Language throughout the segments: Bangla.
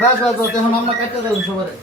বাস বাস বাস এখন আমরা কাটতে দেব সবারে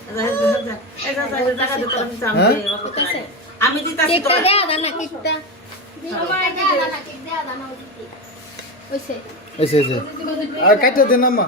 আমি দিতাছি কেকটা দেয়া দানা কেকটা সবাই দেয়া দানা কেক দেয়া দানা ওইছে এসে এসে আর কাটতে দেন আম্মা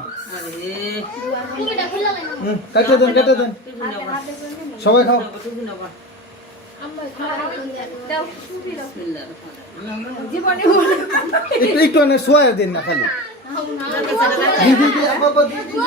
এটা খুলে লেন কাটতে দেন সবাই খাও আম্মা দাও জীবনে একটু না সোয়া দেন না খালি দিদি বাবা দিদি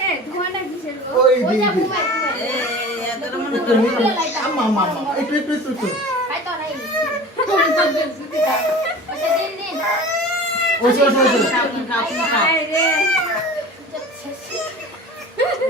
এ ধোয়াটা কিসের ওই দিদি এই আম্মা আম্মা একটু খাই তো নাই ওইটা দিন দিন ওই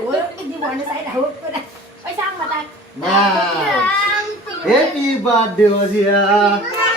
ওই জীবনে সাইড হোক করে ওই সামনে হ্যাপি বার্থডে ওজিয়া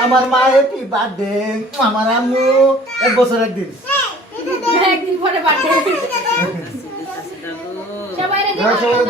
আমার মা হ্যাপি বার্থডে আমার আম্মু এক বছর একদিন একদিন পরে বার্থডে সবাই রে দাও সবাই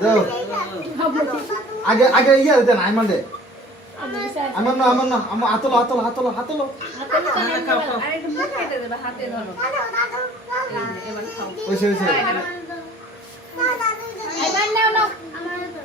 দাও আগে আগে ইয়া দেন আইমান দে আমার না আমার হাতলো আরে একটু মুখ কেটে দেবে হাতে ধরো এবার খাও ওইসে এবার নাও নাও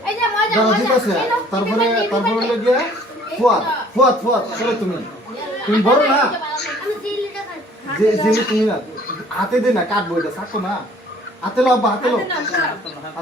এই যে মজা দাও মজা ঠিক আছে তারপরে লাগিয়ে ফুয়াদ চলো তুমি বড় না আমি জিলিটা খাই যে তুমি না হাতে দে না কাটবো এটা সাকো না হাতে লো আব্বা হাতে লো হাতে নাও